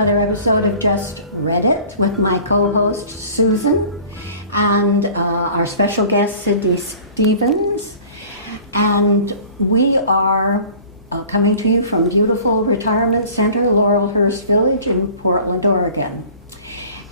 another episode of Just Read It with my co-host Susan and our special guest Sydney Stevens. And we are coming to you from beautiful Retirement Center, Laurelhurst Village in Portland, Oregon.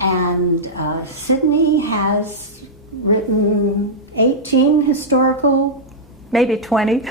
And Sydney has written 18 historical, maybe 20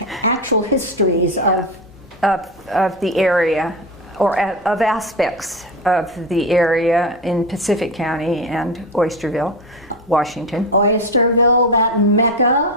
actual histories of the area, or of aspects of the area in Pacific County and Oysterville, Washington. Oysterville, that mecca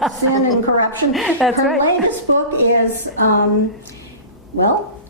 of sin and corruption. That's Her right. latest book is,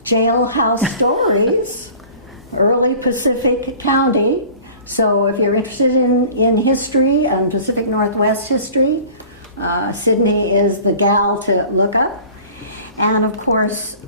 Jailhouse Stories, Early Pacific County. So if you're interested in history and Pacific Northwest history, Sydney is the gal to look up. And of course,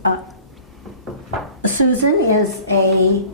Susan is a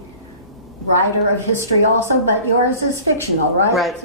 writer of history also, but yours is fictional, right? Right.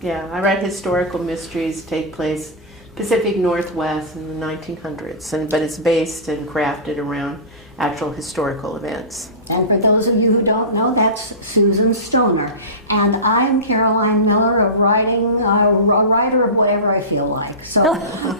Yeah, I write historical mysteries, take place Pacific Northwest in the 1900s, but it's based and crafted around actual historical events. And for those of you who don't know, that's Susan Stoner. And I'm Caroline Miller, a writer of whatever I feel like. So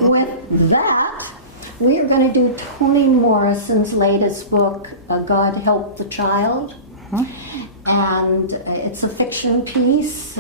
with that, we are going to do Toni Morrison's latest book, God Help the Child. And it's a fiction piece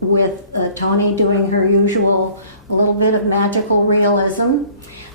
with Toni doing her usual a little bit of magical realism.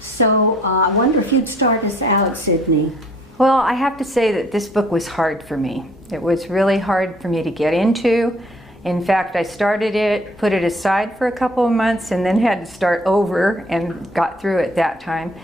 So I wonder if you'd start us out, Sydney. Well, I have to say that this book was hard for me. It was really hard for me to get into. In fact, I started it, put it aside for a couple of months, and then had to start over and got through it that time.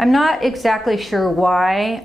I'm not exactly sure why.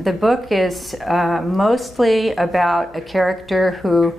The book is mostly about a character who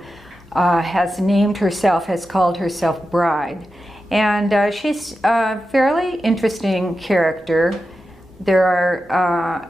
has called herself Bride. And she's a fairly interesting character. There are,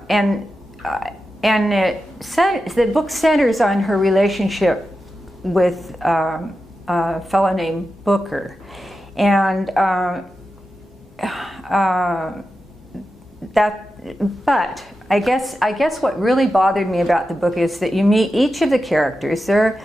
the book centers on her relationship with a fellow named Booker, and but I guess what really bothered me about the book is that you meet each of the characters. There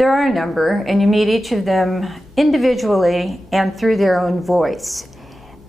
are a number, and you meet each of them individually and through their own voice.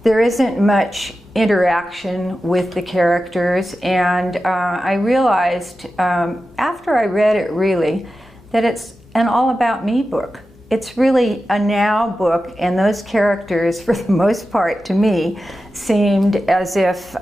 There isn't much interaction with the characters, and I realized after I read it really that it's an all about me book. It's really a now book, and those characters, for the most part to me, seemed as if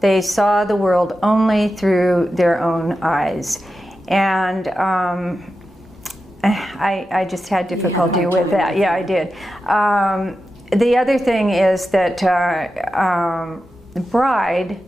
they saw the world only through their own eyes. And I just had difficulty with that. Yeah, I did. The other thing is that Bride,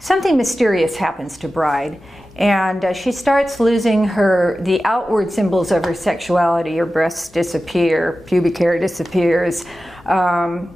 something mysterious happens to Bride, and she starts losing the outward symbols of her sexuality. Her breasts disappear, pubic hair disappears. The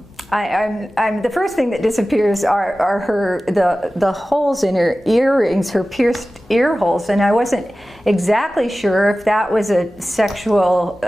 first thing that disappears are the holes in her earrings, her pierced ear holes, and I wasn't exactly sure if that was a sexual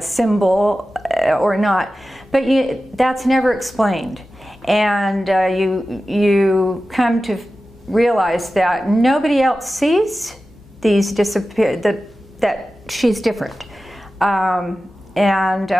symbol or not. But that's never explained, and you come to realize that nobody else sees these disappear. That she's different, and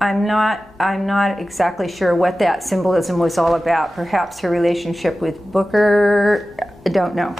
I'm not exactly sure what that symbolism was all about. Perhaps her relationship with Booker. I don't know.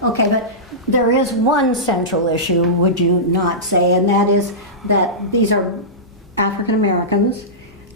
Okay, but there is one central issue, would you not say, and that is that these are African Americans.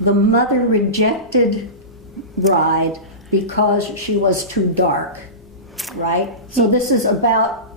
The mother rejected Bride because she was too dark, right? So this is a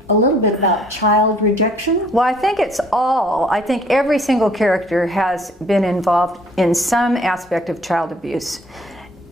little bit about child rejection? Well, I think I think every single character has been involved in some aspect of child abuse.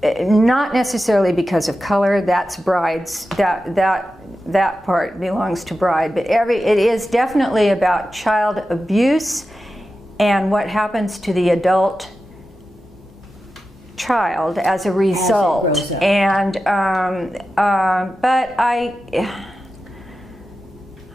Not necessarily because of color, that's Bride's, that part belongs to Bride, but it is definitely about child abuse and what happens to the adult child as a result. As it grows up. And but I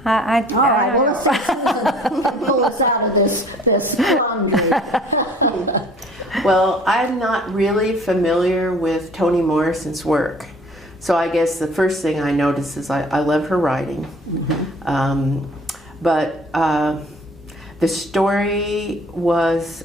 All right, well, let's see Susan pull us out of this quandary. Well, I'm not really familiar with Toni Morrison's work, So I guess the first thing I noticed is I love her writing. But the story was,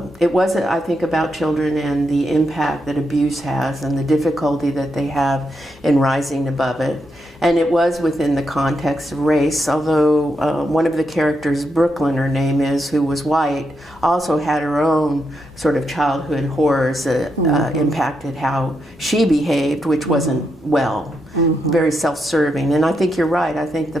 it wasn't, I think, about children and the impact that abuse has and the difficulty that they have in rising above it. And it was within the context of race, although one of the characters, Brooklyn, her name is, who was white, also had her own sort of childhood horrors that impacted how she behaved, which wasn't well, very self-serving. And I think you're right. I think the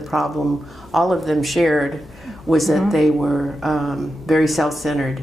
problem all of them shared was that they were very self-centered.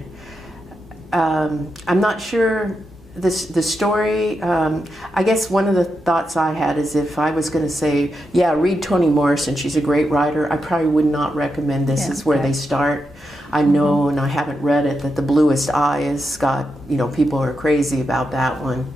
I'm not sure the story, I guess one of the thoughts I had is if I was going to say, yeah, read Toni Morrison, she's a great writer, I probably would not recommend this is where they start. I know, and I haven't read it, that The Bluest Eye has got, you know, people are crazy about that one.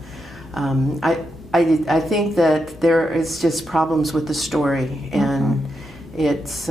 I think that there is just problems with the story, and it's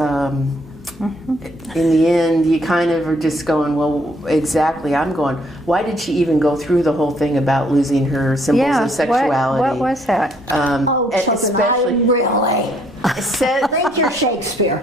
in the end you kind of are just going, well, exactly, I'm going, why did she even go through the whole thing about losing her symbols of sexuality? What was that? Oh, especially really. Think you're Shakespeare.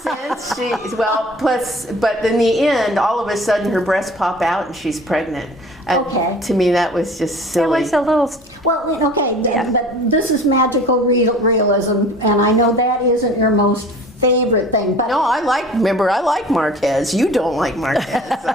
Since she, well, plus, but in the end, all of a sudden her breasts pop out and she's pregnant. And to me, that was just silly. It was a little. Well, okay, but this is magical realism, and I know that isn't your most favorite thing, but no, I like Marquez. You don't like Marquez, so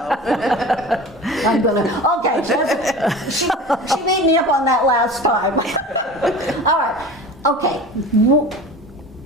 I'm gonna. Okay, she beat me up on that last time. All right, okay. Well,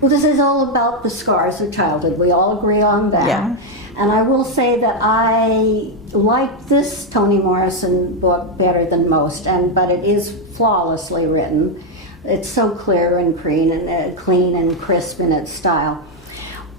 this is all about the scars of childhood. We all agree on that. Yeah. And I will say that I like this Toni Morrison book better than most, but it is flawlessly written. It's so clear and clean and crisp in its style.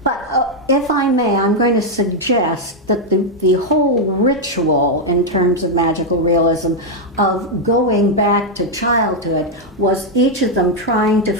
But if I may, I'm going to suggest that the whole ritual in terms of magical realism of going back to childhood was each of them trying to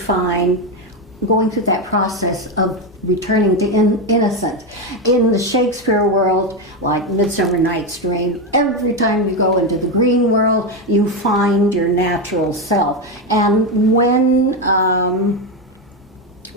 going through that process of returning to innocence. In the Shakespeare world, like Midsummer Night's Dream, every time you go into the green world, you find your natural self. And when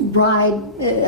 Bride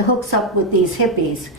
hooks up with these hippies,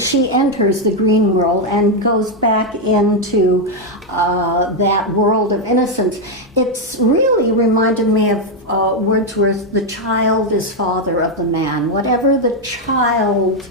she enters the green world and goes back into that world of innocence. It's really reminded me of Wordsworth's "The child is father of the man." Whatever the child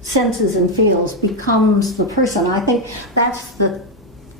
senses and feels becomes the person. I think that's the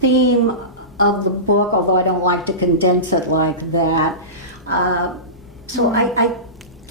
theme of the book, although I don't like to condense it like that. So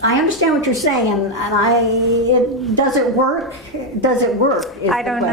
I understand what you're saying, and does it work? Does it work? I don't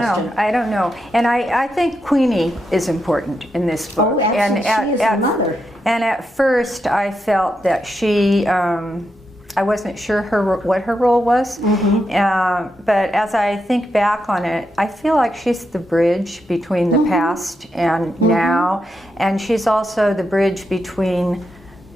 know. And I think Queenie is important in this book. Oh, actually, she is the mother. And at first, I felt that she, I wasn't sure what her role was. But as I think back on it, I feel like she's the bridge between the past and now, and she's also the bridge between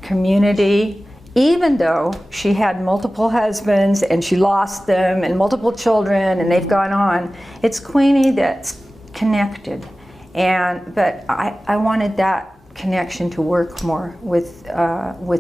community. Even though she had multiple husbands and she lost them and multiple children and they've gone on, it's Queenie that's connected. But I wanted that connection to work more with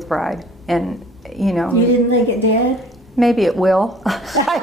Bride, and you know. You didn't think it did? Maybe it will. I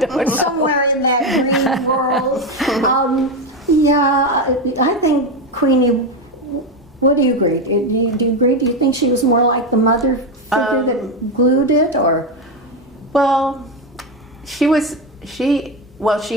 don't know. Somewhere in that green world. Yeah, I think Queenie. What do you agree? Do you agree? Do you think she was more like the mother figure that glued it, or? Well, she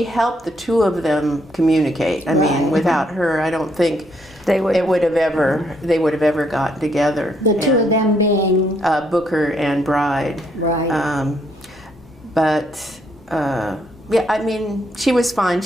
helped the two of them communicate. I mean, without her, I don't think they would have ever gotten together. The two of them being Booker and Bride. Right. Yeah, I mean, she was fine.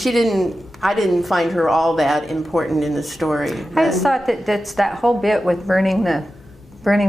I didn't find her all that important in the story. I just thought that whole bit with burning the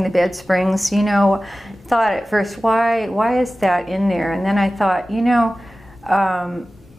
bed springs, you know, thought at first, why is that in there? And then I thought, you know,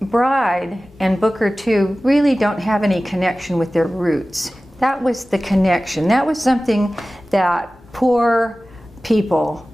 Bride and Booker too really don't have any connection with their roots. That was the connection. That was something that poor people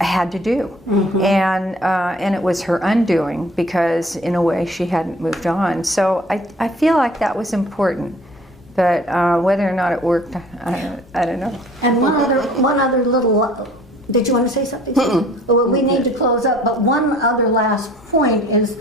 had to do, and it was her undoing, because in a way she hadn't moved on. So I feel like that was important, but whether or not it worked, I don't know. And one other little Did you want to say something? Well, we need to close up, but one other last point is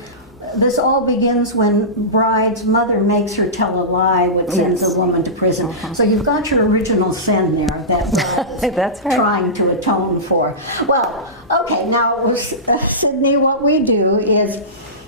this all begins when Bride's mother makes her tell a lie, which sends a woman to prison. So you've got your original sin there that Bride is That's right. trying to atone for. Well, okay, now, Sydney, what we do is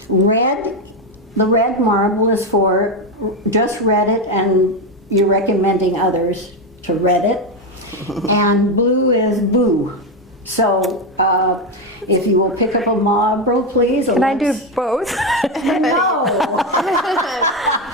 the red marble is for just read it, and you're recommending others to read it. And blue is boo. So if you will pick up a marble, please. Can I do both? No.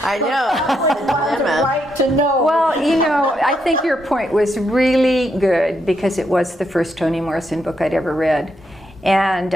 I know. Everyone's right to know. Well, I think your point was really good because it was the first Toni Morrison book I'd ever read. And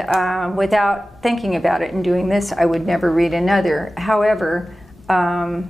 without thinking about it and doing this, I would never read another. However, I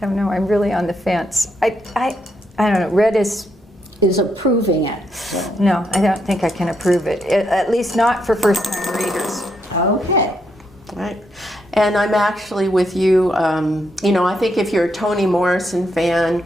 don't know, I'm really on the fence. I don't know, red is approving it. So. No, I don't think I can approve it, at least not for first-time readers. Okay. Right. And I'm actually with you. I think if you're a Toni Morrison fan,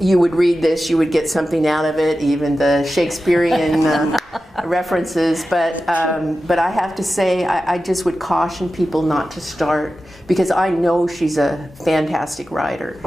you would read this, you would get something out of it, even the Shakespearean references. But I have to say, I just would caution people not to start, because I know she's a fantastic writer.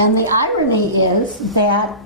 And the irony is that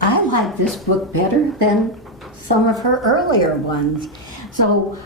I like this book better than some of her earlier ones. So,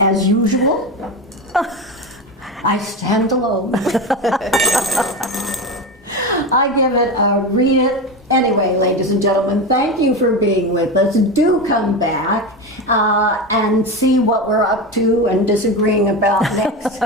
as usual, I stand alone. I give it a read it. Anyway, ladies and gentlemen, thank you for being with us. Do come back and see what we're up to and disagreeing about next.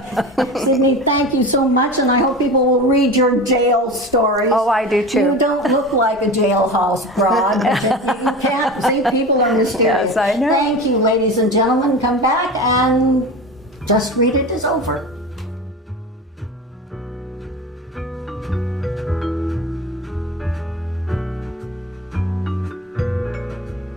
Sydney, thank you so much, and I hope people will read your jail stories. Oh, I do too. You don't look like a jailhouse broad. You can't see, people are mysterious. Yes, I know. Thank you, ladies and gentlemen. Come back and Just Read It is over.